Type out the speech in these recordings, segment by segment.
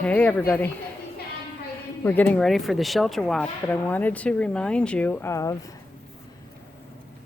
Hey everybody, we're getting ready for the shelter walk, but I wanted to remind you of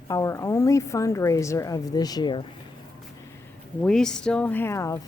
our only fundraiser of this year. We still have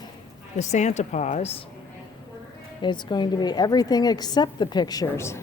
the Santa Paws. It's going to be everything except the pictures.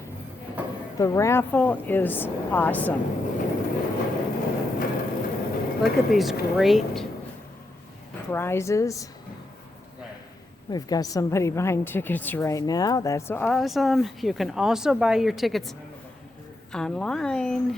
The raffle is awesome. Look at these great prizes. We've got somebody buying tickets right now. That's awesome. You can also buy your tickets online.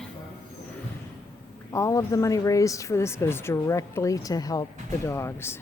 All of the money raised for this goes directly to help the dogs.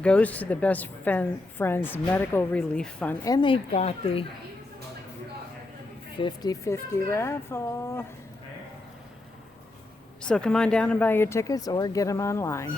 Goes to the Best Friends Medical Relief Fund. And they've got the 50-50 raffle. So come on down and buy your tickets or get them online.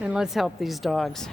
And let's help these dogs,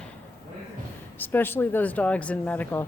especially those dogs in medical.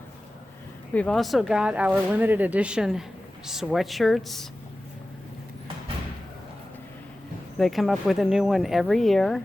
We've also got our limited edition sweatshirts. They come up with a new one every year.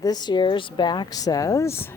This year's back says,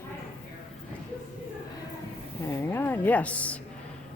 hang on, yes,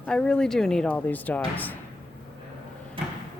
I really do need all these dogs.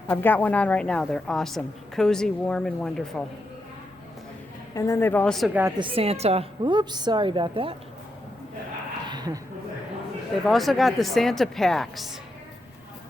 I've got one on right now. They're awesome. Cozy, warm, and wonderful. And then they've also got the Santa, whoops, sorry about that. They've also got the Santa packs.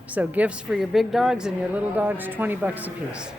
So gifts for your big dogs and your little dogs, $20 a piece.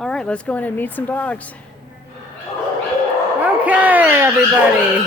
All right, let's go in and meet some dogs. Okay, everybody.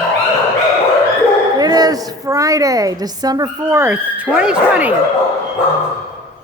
It is Friday, December 4th, 2020.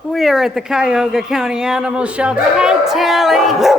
We are at the Cuyahoga County Animal Shelter. Hi, Tally.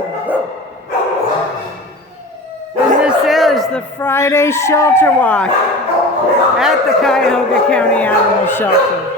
And this is the Friday Shelter Walk at the Cuyahoga County Animal Shelter.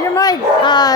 You might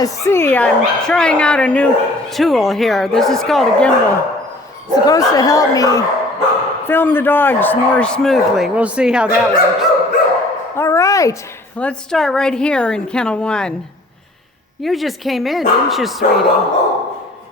see I'm trying out a new tool here. This is called a Gimble. It's supposed to help me film the dogs more smoothly. We'll see how that works. All right, let's start right here in Kennel 1. You just came in, didn't you, sweetie?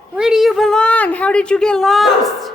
Where do you belong? How did you get lost?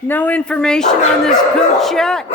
No information on this pooch yet?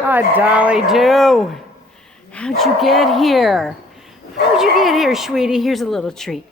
Oh, Dolly do. How'd you get here? How'd you get here, sweetie? Here's a little treat.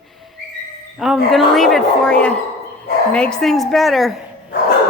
Oh, I'm going to leave it for you. Makes things better.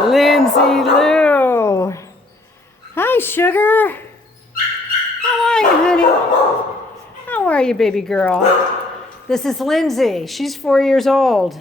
Lindsay Lou. Hi, sugar. How are you, honey? How are you, baby girl? This is Lindsay. She's 4 years old.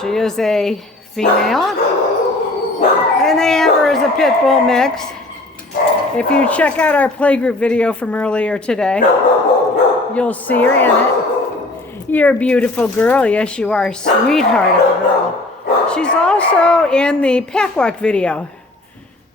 She is a female. And they have her as a pit bull mix. If you check out our playgroup video from earlier today, you'll see her in it. You're a beautiful girl. Yes, you are. Sweetheart of a girl. She's also in the pack walk video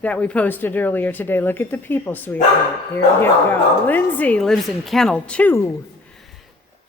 that we posted earlier today. Look at the people, sweetheart. Here you go. Lindsay lives in Kennel 2.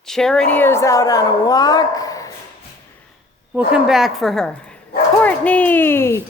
Charity is out on a walk. We'll come back for her. Courtney!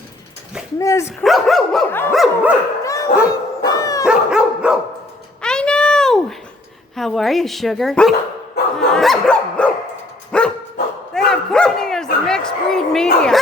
Miss Courtney! Oh, no. I know! How are you, sugar? Hi. They have Courtney as a mixed breed medium.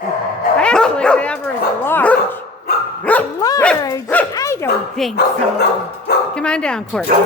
Actually, they have her as a large. Large? I don't think so. Come on down, Courtney.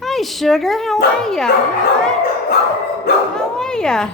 Hi, sugar. How are ya? How are ya?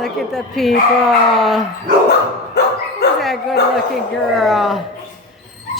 Look at the people. Who's that good-looking girl?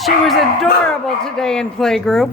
She was adorable today in playgroup.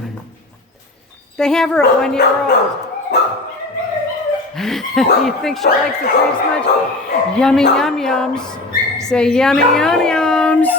They have her at 1 year old. You think she likes the treats much? Yummy yum yums. Say yummy yum yums.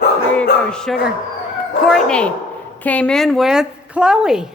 There you go, sugar. Courtney came in with Chloe.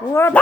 Whoops.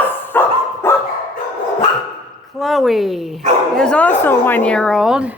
Chloe is also 1 year old.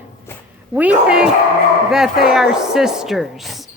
We think that they are sisters.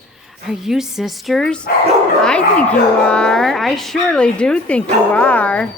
Are you sisters? I think you are. I surely do think you are.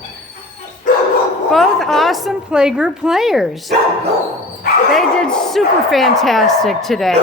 Both awesome playgroup players. They did super fantastic today.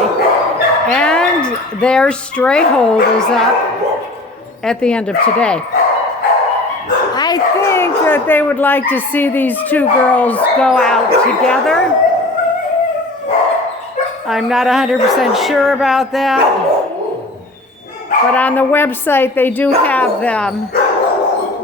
And their stray hold is up at the end of today. I think that they would like to see these two girls go out together I'm not 100% sure about that. But on the website, they do have them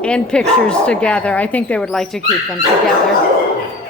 in pictures together. I think they would like to keep them together.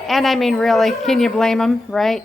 And I mean, really, can you blame them, right?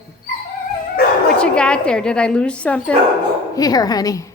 What you got there? Did I lose something? Here, honey.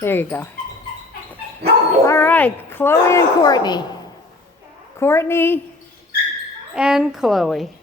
There you go. All right, Chloe and Courtney. Courtney and Chloe.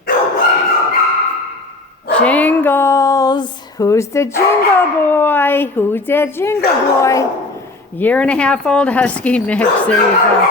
Jingles. Who's the jingle boy? Who's that jingle boy? 1.5-year-old husky mix. There you go.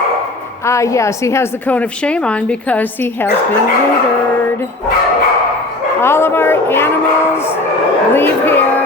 Yes, he has the cone of shame on because he has been neutered. All of our animals leave here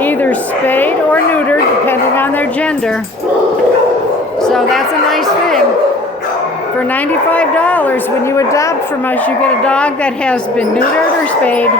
either spayed or neutered, depending on their gender. So that's a nice thing. For $95, when you adopt from us, you get a dog that has been neutered or spayed,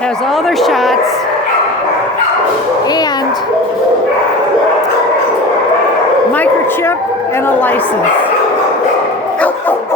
has all their shots, and microchip and a license.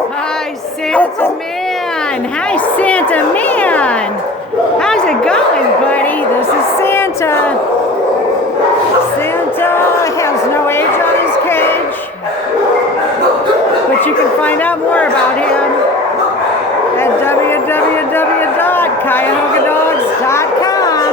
Hi, Santa Man. Hi, Santa Man. How's it going, buddy? This is Santa. Santa has no age on his cage, but you can find out more about him at www.cuyahogadogs.com.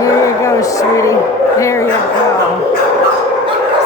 Here you go, sweetie. There you go.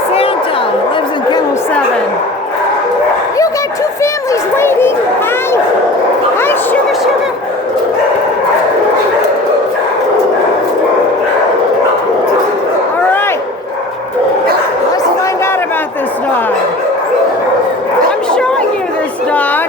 Santa lives in Kennel 7. You got 2 families waiting. Hi. Hi, sugar, sugar. All right. Let's find out about this dog. I'm showing you this dog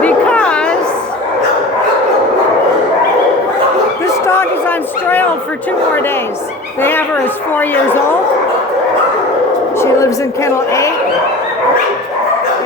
because this dog is on strail for 2 more days. They have her as 4 years old. She lives in Kennel 8.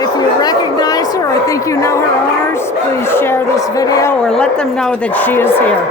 If you recognize her or think you know her owners, please share this video or let them know that she is here.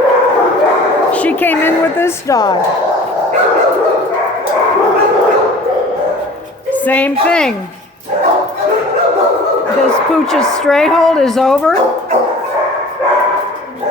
She came in with this dog. Same thing. This pooch's stray hold is over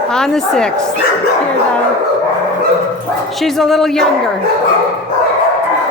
on the 6th. Here, though. She's a little younger.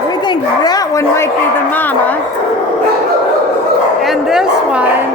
We think that one might be the mama. And this one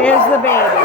is the baby.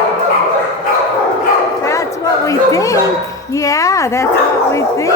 That's what we think. Yeah, that's what we think.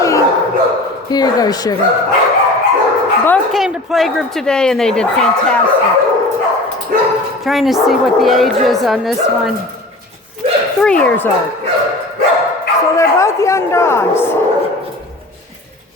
Here you go, sugar. Both came to playgroup today and they did fantastic. Trying to see what the age is on this one. 3 years old. So they're both young dogs.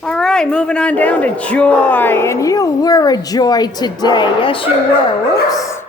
All right, moving on down to Joy. And you were a joy today. Yes, you were. Whoops.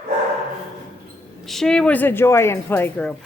She was a joy in playgroup.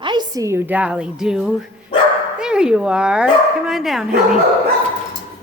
I see you, Dolly Doo. There you are. Come on down, honey.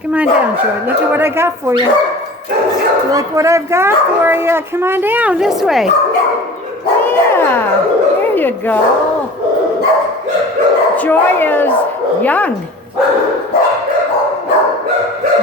Come on down, Joy. Look at what I got for you. Look what I've got for you. Come on down this way. Yeah, there you go. Joy is young.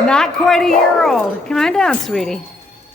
Not quite a year old. Come on down, sweetie.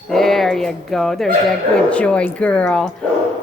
There you go. There's that good Joy girl.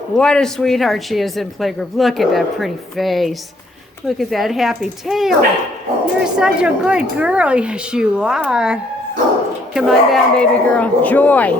What a sweetheart she is in playgroup. Look at that pretty face. Look at that happy tail. You're such a good girl. Yes, you are. Come on down, baby girl. Joy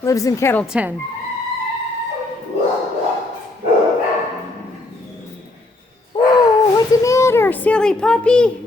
lives in Kettle 10. Oh, what's the matter, silly puppy?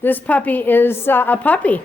This puppy is a puppy.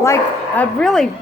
Like really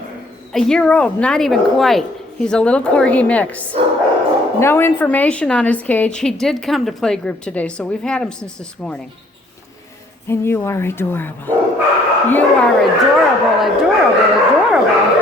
a year old, not even quite. He's a little corgi mix. No information on his cage. He did come to playgroup today, so we've had him since this morning. And you are adorable. You are adorable, adorable, adorable.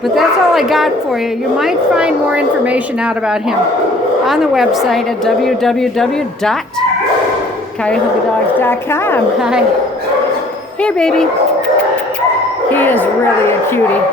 But that's all I got for you. You might find more information out about him on the website at www.cuyahogadogs.com. Hi. Here, baby. He is really a cutie.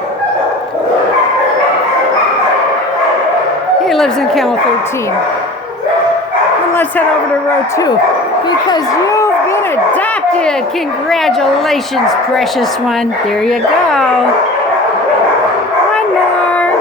He lives in Kennel 13. And let's head over to row 2 because you've been adopted. Congratulations, precious one. There you go. One more.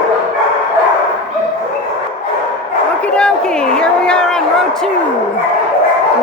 Okie dokey. Here we are on row 2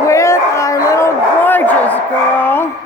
with our little gorgeous girl.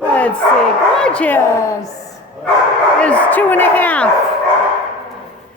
Let's see, gorgeous is 2.5.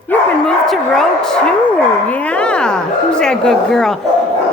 You've been moved to row 2. Yeah, who's that good girl?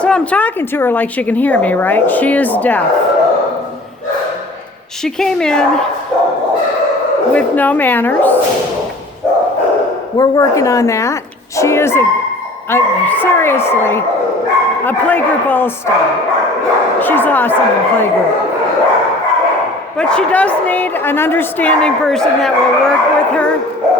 So I'm talking to her like she can hear me, right? She is deaf. She came in with no manners. We're working on that. She is seriously a playgroup all-star. She's awesome in playgroup. But she does need an understanding person that will work with her.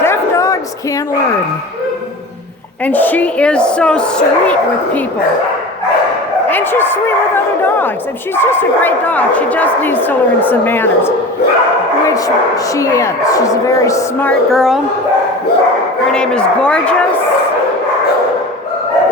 Deaf dogs can learn. And she is so sweet with people. And she's sweet with other dogs. And she's just a great dog. She just needs to learn some manners, which she is. She's a very smart girl. Her name is Gorgeous.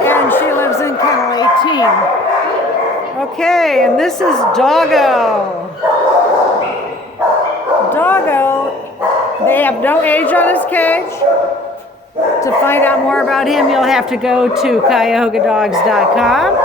And she lives in Kennel 18. Okay, and this is Doggo. Doggo, they have no age on his cage. To find out more about him, you'll have to go to cuyahogadogs.com.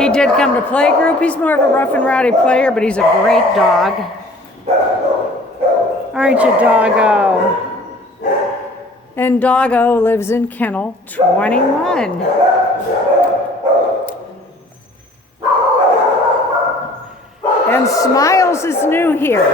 He did come to playgroup. He's more of a rough and rowdy player, but he's a great dog. Aren't you, Doggo? And Doggo lives in Kennel 21. And Smiles is new here.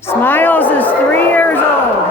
Smiles is 3 years old.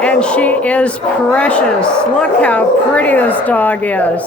And she is precious. Look how pretty this dog is.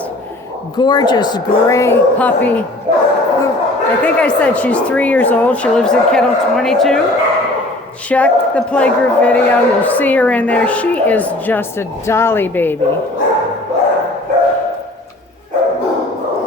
Gorgeous gray puppy. I think I said she's 3 years old. She lives in Kennel 22. Check the playgroup video. You'll see her in there. She is just a dolly baby.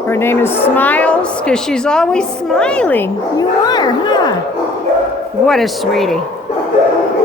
Her name is Smiles because she's always smiling. You are, huh? What a sweetie.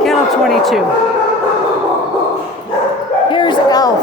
Kennel 22. Here's Elf.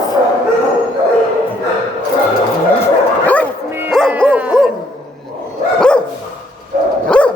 Elf, man.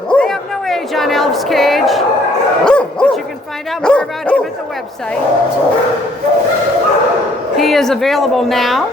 They have no age on Elf's cage, but you can find out more about him at the website. He is available now.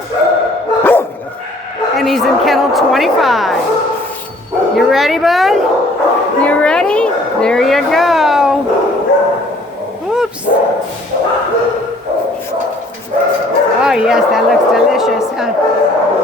And he's in Kennel 25. You ready, bud? You ready? There you go. Oops. Oh, yes, that looks delicious, huh?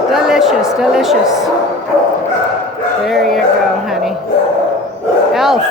Delicious, delicious. There you go, honey. Elf.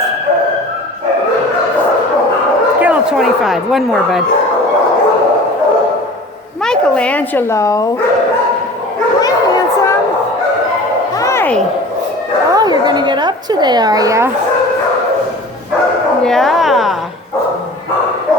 Kennel 25. One more, bud. Michelangelo. Oh, you're going to get up today, are ya? Yeah.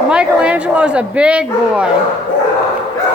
Michelangelo's a big boy.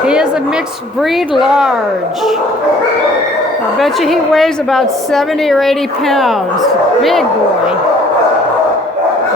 He is a mixed breed large. I bet you he weighs about 70 or 80 pounds. Big boy.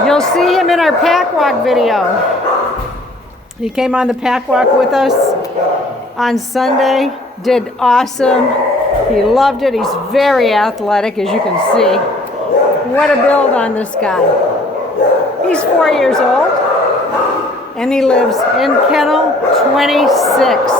You'll see him in our pack walk video. He came on the pack walk with us on Sunday. Did awesome. He loved it. He's very athletic, as you can see. What a build on this guy. He's 4 years old, and he lives in Kennel 26.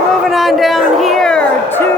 Moving on down here to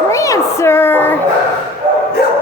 Prancer.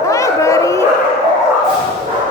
Hi, buddy.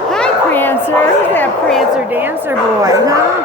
Hi, Prancer. Who's that Prancer dancer boy, huh?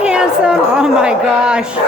Handsome. Oh my gosh. I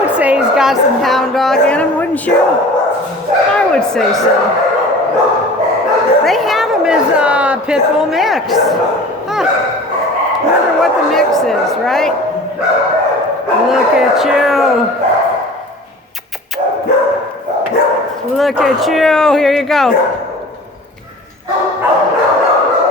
would say he's got some hound dog in him, wouldn't you? I would say so. They have him as a pit bull mix. Huh. Wonder what the mix is, right? Look at you. Look at you. Here you go.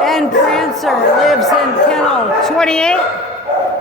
And Prancer lives in Kennel 28.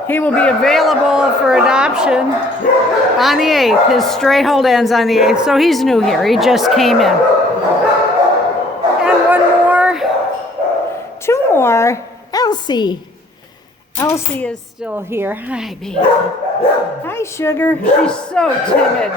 He will be available for adoption on the 8th. His stray hold ends on the 8th, so he's new here. He just came in. And one more, 2 more, Elsie. Elsie is still here. Hi, baby. Hi, sugar. She's so timid.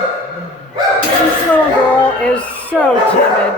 This little girl is So timid.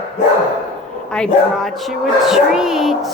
I brought you a treat.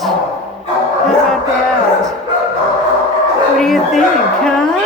How about that? What do you think, huh?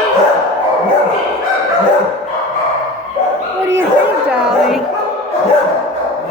What do you think, Dolly?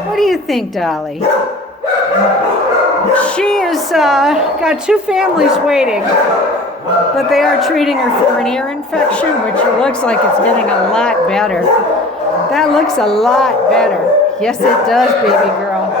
What do you think, Dolly? She has got two families waiting, but they are treating her for an ear infection, which it looks like it's getting a lot better. That looks a lot better. Yes, it does, baby girl.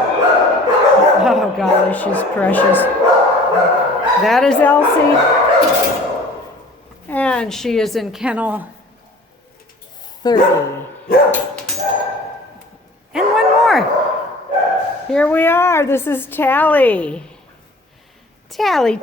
Oh, golly, she's precious. That is Elsie. And she is in kennel 30. And one more. Here we are. This is Tally. Tally. You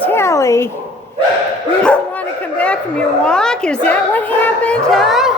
didn't want to come back from your walk? Is that what happened, huh?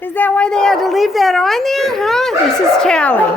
Is that why they had to leave that on there, huh? This is Tally.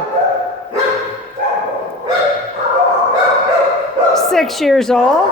6 years old.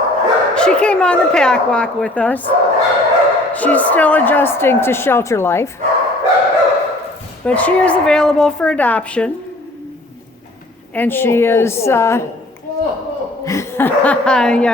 She came on the pack walk with us. She's still adjusting to shelter life. But she is available for adoption. And she is, yeah,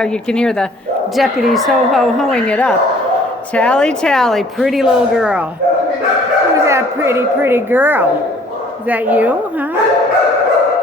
you can hear the deputies ho-ho-hoing it up. Tally, pretty little girl. Who's that pretty girl? Is that you, huh?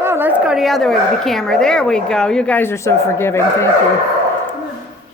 Oh, let's go the other way with the camera. There we go. You guys are so forgiving. Thank you.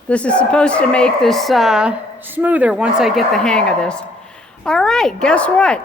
This is supposed to make this smoother once I get the hang of this. All right, guess what?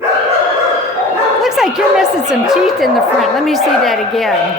Looks like you're missing some teeth in the front. Let me see that again.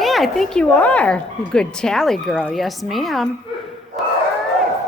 Yeah, I think you are. Good Tally girl. Yes, ma'am.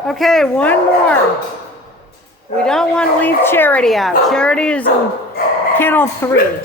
Okay, one more. We don't want to leave Charity out. Charity is in kennel 3.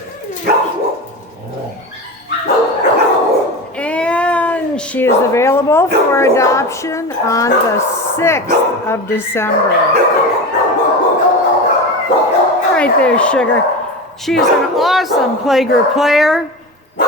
And she is available for adoption on the 6th of December. Right there, sugar. She's an awesome playgroup player. We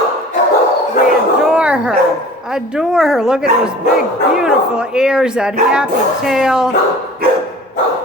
adore her. Look at those big, beautiful ears, that happy tail.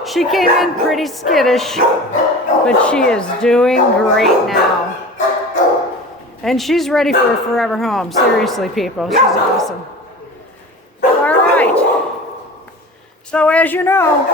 She came in pretty skittish, but she is doing great now. And she's ready for a forever home. Seriously, people, she's awesome. All right. So as you know,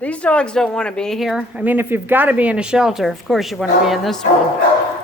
these dogs don't want to be here. I mean, if you've got to be in a shelter, of course you want to be in this one.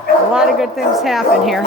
A lot of good things happen here.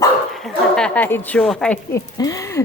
Hi, Joy.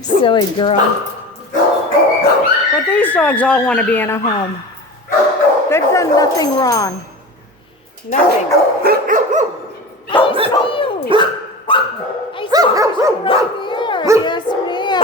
Silly girl. But these dogs all want to be in a home. They've done nothing wrong. Nothing. I see you right there. Yes, ma'am.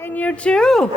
And you too.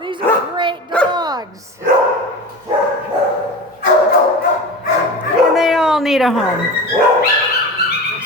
These are great dogs. And they all need a home.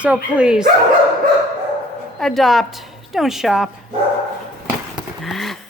So please, adopt. Don't shop.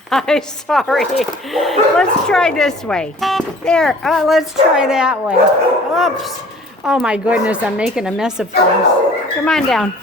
I'm sorry. Let's try this way. There. Let's try that way. Oops. Oh my goodness, I'm making a mess of things. Come on down.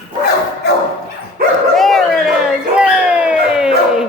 There it is. Yay!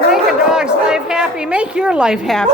Make a dog's life happy. Make your life happy.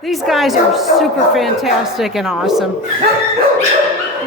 These guys are super fantastic and awesome.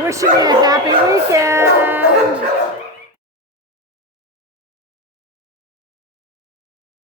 Wishing you a happy weekend.